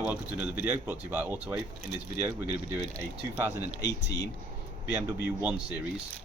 Hi, welcome to another video brought to you by Autowave. In this video we're going to be doing a 2018 BMW 1 Series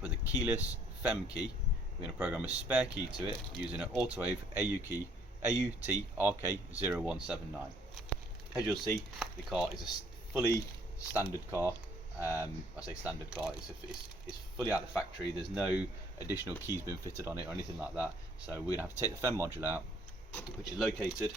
with a keyless FEM key. We're going to program a spare key to it using an Autowave AUT RK0179. As you'll see, the car is a fully standard car. I say standard car, it's fully out of the factory. There's no additional keys being fitted on it or anything like that. So we're going to have to take the FEM module out, which is located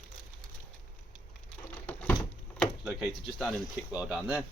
just down in the kick well down there,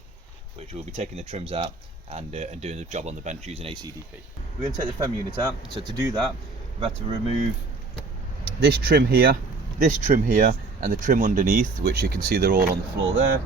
which we'll be taking the trims out and doing the job on the bench using ACDP. We're going to take the FEM unit out, so to do that we've had to remove this trim here, and the trim underneath, which you can see they're all on the floor there,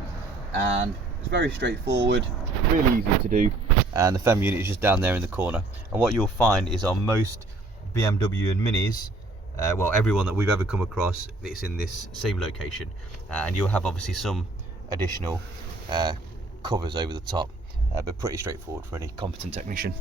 and it's very straightforward, really easy to do, and the FEM unit is just down there in the corner. And what you'll find is on most BMW and Minis, well, everyone that we've ever come across, it's in this same location, and you'll have obviously some additional covers over the top, but pretty straightforward for any competent technician.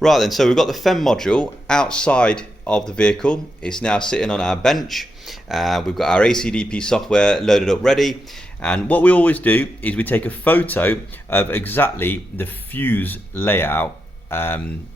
Right then, so we've got the FEM module outside of the vehicle. It's now sitting on our bench. We've got our ACDP software loaded up ready, and what we always do is we take a photo of exactly the fuse layout on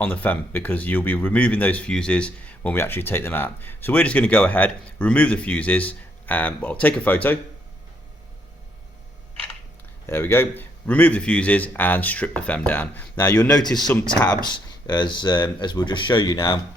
the FEM, because you'll be removing those fuses when we actually take them out. So we're just going to go ahead, remove the fuses, well, take a photo, there we go, remove the fuses and strip the FEM down. Now you'll notice some tabs as we'll just show you now.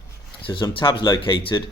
So some tabs located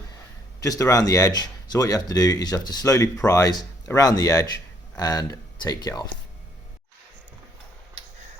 just around the edge, so what you have to do is you have to slowly prise around the edge and take it off.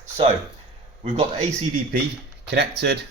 So we've got the ACDP connected,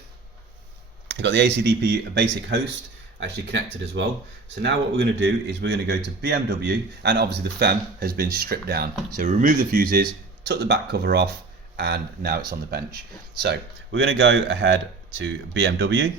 we've got the ACDP basic host actually connected as well. So now what we're going to do is we're going to go to BMW, and obviously the FEM has been stripped down. So remove the fuses, took the back cover off, and now it's on the bench. So we're going to go ahead to BMW,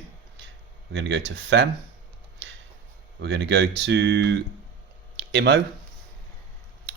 we're going to go to FEM, we're going to go to IMO,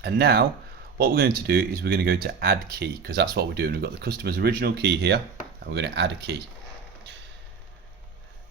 and now what we're going to do is we're going to go to add key, because that's what we're doing. We've got the customer's original key here, and we're going to add a key.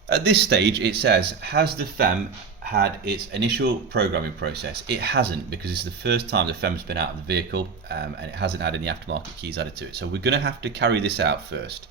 At this stage it says, has the FEM had its initial programming process? It hasn't, because it's the first time the FEM's been out of the vehicle, and it hasn't had any aftermarket keys added to it. So we're going to have to carry this out first.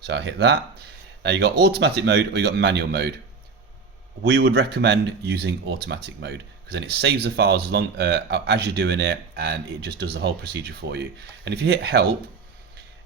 So I hit that. Now you've got automatic mode or you've got manual mode. We would recommend using automatic mode, because then it saves the files as you're doing it, and it just does the whole procedure for you. And if you hit help,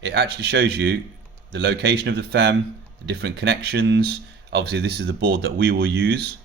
it actually shows you the location of the FEM, the different connections. Obviously this is the board that we will use.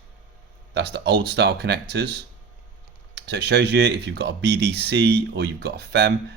That's the old style connectors. So it shows you if you've got a BDC or you've got a FEM.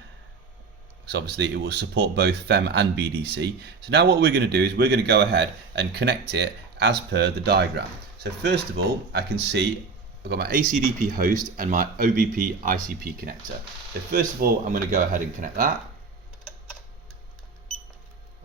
So obviously it will support both FEM and BDC. So now what we're going to do is we're going to go ahead and connect it as per the diagram. So first of all, I can see I've got my ACDP host and my OBP ICP connector. So first of all, I'm going to go ahead and connect that.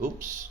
Oops.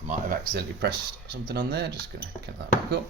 I might have accidentally pressed something on there. Just going to connect that back up.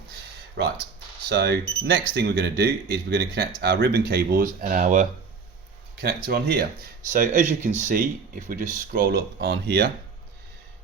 Right, so next thing we're going to do is we're going to connect our ribbon cables and our connector on here. So as you can see, if we just scroll up on here,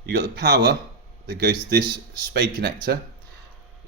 you've got the power that goes to this spade connector.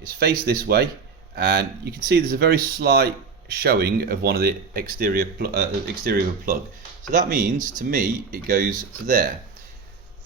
It's faced this way, and you can see there's a very slight showing of one of the exterior of a plug. So that means, to me, it goes to there.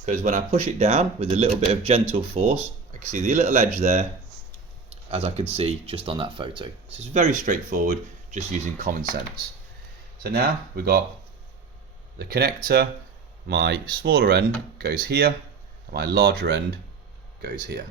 Because when I push it down with a little bit of gentle force, I can see the little edge there, as I can see just on that photo. So it's very straightforward, just using common sense. So now we've got the connector, my smaller end goes here, and my larger end goes here.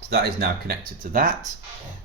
So that is now connected to that,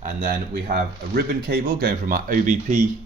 and then we have a ribbon cable going from my OBP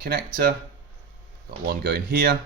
connector, got one going here,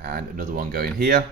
and another one going here.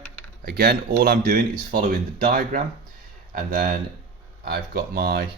Again, all I'm doing is following the diagram, and then I've got my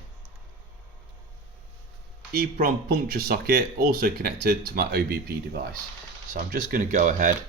EEPROM puncture socket also connected to my OBP device. So I'm just going to go ahead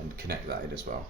and connect that in as well.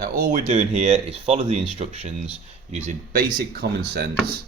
Now all we're doing here is follow the instructions using basic common sense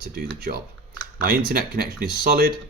to do the job. My internet connection is solid.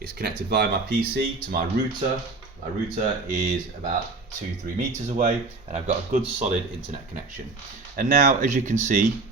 It's connected via my PC to my router My router is about 2-3 meters away, and I've got a good solid internet connection. And now, as you can see,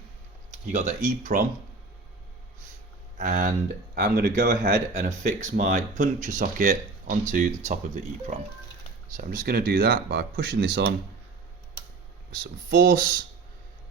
you got the EEPROM, and I'm going to go ahead and affix my puncture socket onto the top of the EEPROM. So I'm just going to do that by pushing this on with some force.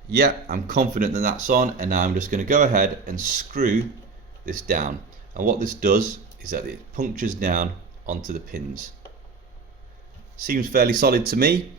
Yeah, I'm confident that that's on, and now I'm just going to go ahead and screw this down. And what this does is that it punctures down onto the pins. Seems fairly solid to me.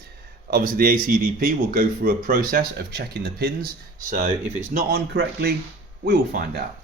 Obviously the ACDP will go through a process of checking the pins, so if it's not on correctly, we will find out.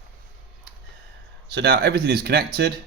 So now everything is connected.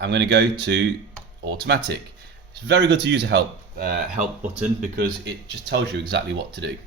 I'm going to go to automatic. It's very good to use a help button because it just tells you exactly what to do.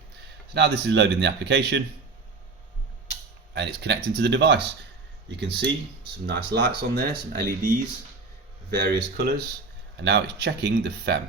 So now this is loading the application and it's connecting to the device. You can see some nice lights on there, some LEDs, various colours, and now it's checking the FEM.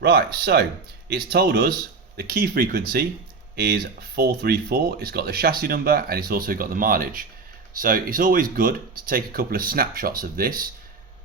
Right, so it's told us the key frequency is 434, it's got the chassis number and it's also got the mileage. So it's always good to take a couple of snapshots of this.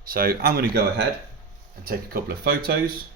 So I'm going to go ahead and take a couple of photos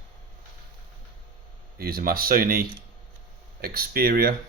using my Sony Xperia.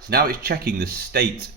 So now it's checking the state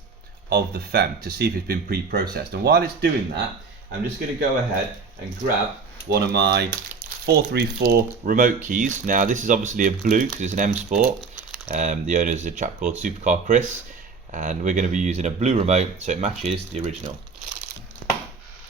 of the FEM to see if it's been pre-processed, and while it's doing that, I'm just going to go ahead and grab one of my 434 remote keys. Now this is obviously a blue because it's an M Sport. The owner is a chap called Supercar Chris, and we're going to be using a blue remote so it matches the original.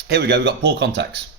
Here we go, we've got poor contacts.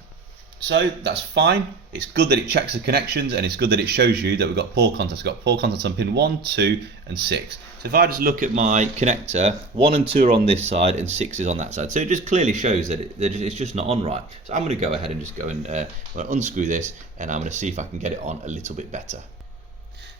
So that's fine. It's good that it checks the connections, and it's good that it shows you that we've got poor contacts. We've got poor contacts on pin 1, 2 and 6. So if I just look at my connector, 1 and 2 are on this side and 6 is on that side. So it just clearly shows that it's just not on right. So I'm going to go ahead and just go and unscrew this, and I'm going to see if I can get it on a little bit better.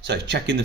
So checking the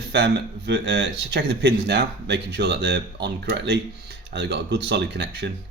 checking the pins now, making sure that they're on correctly and they've got a good solid connection,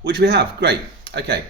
which we have. Great. Okay.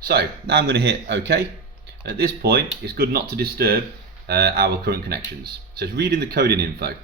So now I'm going to hit OK. At this point, it's good not to disturb our current connections. So it's reading the coding info.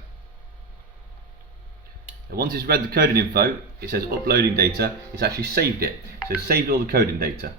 And once it's read the coding info, it says uploading data. It's actually saved it. So it's saved all the coding data.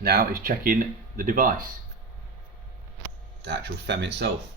Now it's checking the device, the actual FEM itself.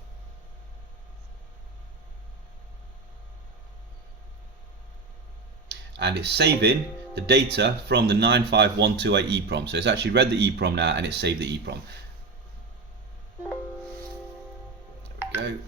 And it's saving the data from the 95128 EEPROM. So it's actually read the EEPROM now and it's saved the EEPROM. There we go.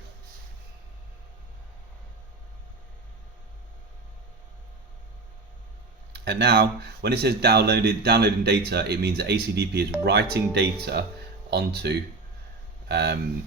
And now when it says downloading data, it means that ACDP is writing data onto the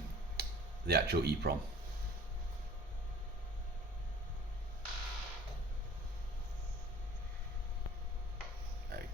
actual EEPROM.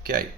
Okay.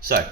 So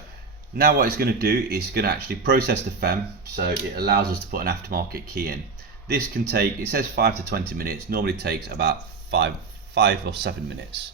now what it's going to do is going to actually process the FEM, so it allows us to put an aftermarket key in. This can take, it says 5 to 20 minutes, normally takes about 5 or 7 minutes.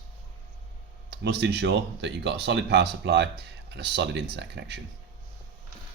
Must ensure that you've got a solid power supply and a solid internet connection.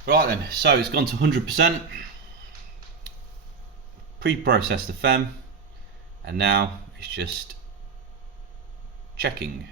Right then, so it's gone to 100%, pre-processed the FEM, and now it's just checking.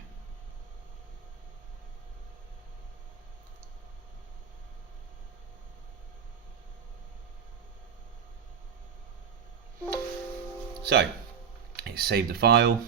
So it saved the file,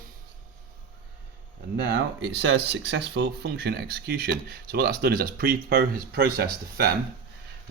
and now it says successful function execution. So what that's done is that's processed the FEM.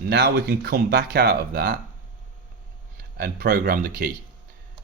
Now we can come back out of that and program the key.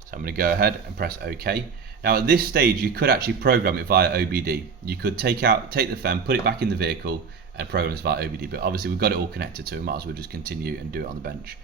So I'm going to go ahead and press OK. Now at this stage you could actually program it via OBD. You could take the FEM, put it back in the vehicle and program this via OBD, but obviously we've got it all connected, so we might as well just continue and do it on the bench.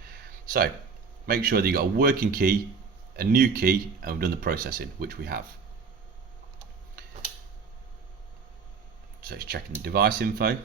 So make sure that you've got a working key, a new key, and we've done the processing, which we have. So it's checking the device info.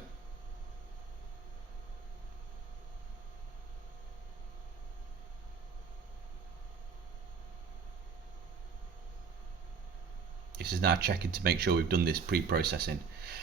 This is now checking to make sure we've done this pre-processing. It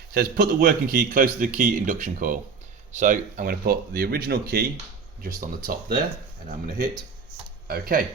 says put the working key close to the key induction coil. So I'm going to put the original key just on the top there, and I'm going to hit OK.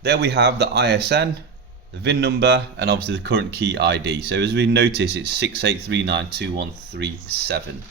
There we have the ISN, the VIN number, and obviously the current key ID. So as we notice, it's 68392137.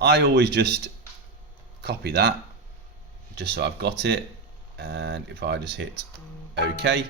I always just copy that, just so I've got it, and if I just hit OK,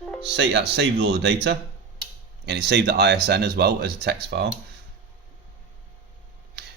that saved all the data, and it saved the ISN as well as a text file.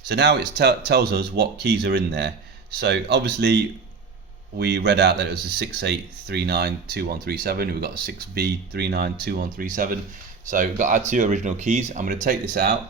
So now it tells us what keys are in there. So obviously we read out that it was a 68392137. We've got a 6B392137. So we've got our 2 original keys. I'm going to take this out.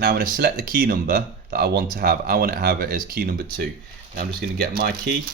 Now I'm going to select the key number that I want to have. I want to have it as key number 2. Now I'm just going to get my key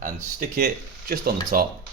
and stick it just on the top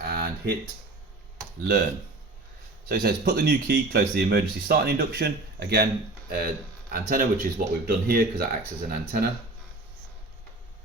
and hit learn. So it says put the new key close to the emergency starting induction. Again, antenna, which is what we've done here because that acts as an antenna.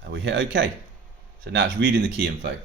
And we hit OK. So now it's reading the key info.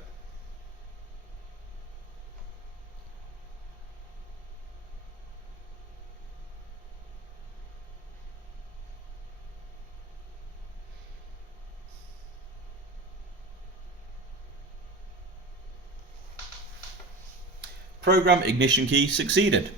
Program ignition key succeeded.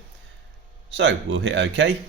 So we'll hit OK.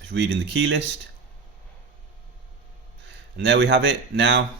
It's reading the key list. And there we have it. Now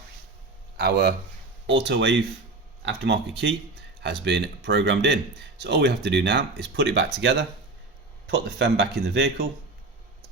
our Autowave aftermarket key has been programmed in. So all we have to do now is put it back together, put the FEM back in the vehicle,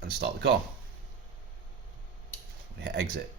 and start the car. We hit exit.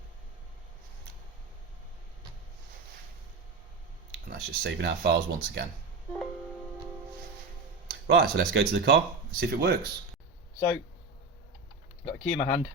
And that's just saving our files once again. Right, so let's go to the car and see if it works. So, got a key in my hand,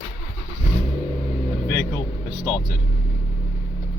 and the vehicle has started.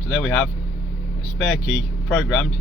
So there we have a spare key programmed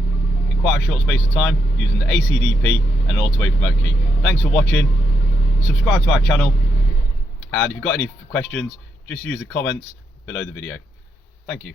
in quite a short space of time using the ACDP and an Autowave remote key. Thanks for watching. Subscribe to our channel, and if you've got any questions, just use the comments below the video. Thank you.